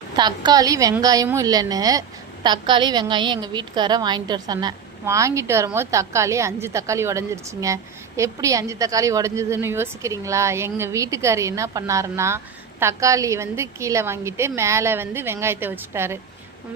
தக்காளி வெங்காயமும் இல்லைன்னு தக்காளி வெங்காயம் எங்கள் வீட்டுக்காரரை வாங்கிட்டு வர சொன்னேன். வாங்கிட்டு வரும்போது தக்காளி 5 தக்காளி உடஞ்சிருச்சுங்க. எப்படி 5 தக்காளி உடஞ்சிதுன்னு யோசிக்கிறீங்களா? எங்கள் வீட்டுக்காரர் என்ன பண்ணாருன்னா, தக்காளி கீழே வாங்கிட்டு மேலே வெங்காயத்தை வச்சுட்டாரு.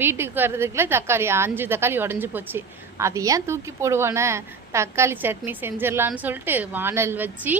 வீட்டுக்கு வர்றதுக்குள்ள 5 தக்காளி உடஞ்சி போச்சு. அது ஏன் தூக்கி போடுவானே, தக்காளி சட்னி செஞ்சிடலான்னு சொல்லிட்டு வானல் வச்சு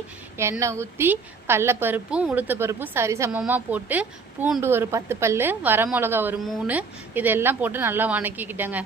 எண்ணெய் ஊற்றி கடலப்பருப்பும் உளுத்தப்பருப்பும் சரிசமமாக போட்டு பூண்டு ஒரு 10 பல், வரமிளகா ஒரு 3 இதெல்லாம் போட்டு நல்லா வணக்கிக்கிட்டேங்க.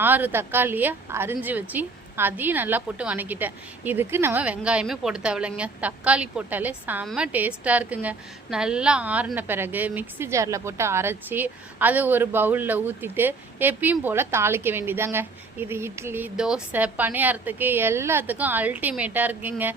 6 தக்காளியை அரிஞ்சு வச்சு அதையும் நல்லா போட்டு வணக்கிட்டேன். இதுக்கு நம்ம வெங்காயமே போட்டு தேவையில்லைங்க, தக்காளி போட்டாலே செம்ம டேஸ்ட்டாக இருக்குங்க. நல்லா ஆறின பிறகு மிக்ஸி ஜாரில் போட்டு அரைச்சி அது ஒரு பவுலில் ஊற்றிட்டு எப்பயும் போல் தாளிக்க வேண்டியதாங்க. இது இட்லி, தோசை, பணியாரத்துக்கு எல்லாத்துக்கும் அல்டிமேட்டாக இருக்குங்க.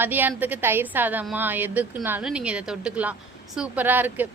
மதியானத்துக்கு தயிர் சாதமா எதுக்குனாலும் நீங்கள் இதை தொட்டுக்கலாம். சூப்பராக இருக்குது.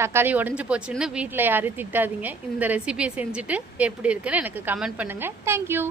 தக்காளி உடஞ்சி போச்சுன்னு வீட்டில் யாரையும் திட்டாதீங்க. இந்த ரெசிபியை செஞ்சுட்டு எப்படி இருக்குன்னு எனக்கு கமெண்ட் பண்ணுங்கள். தேங்க்யூ.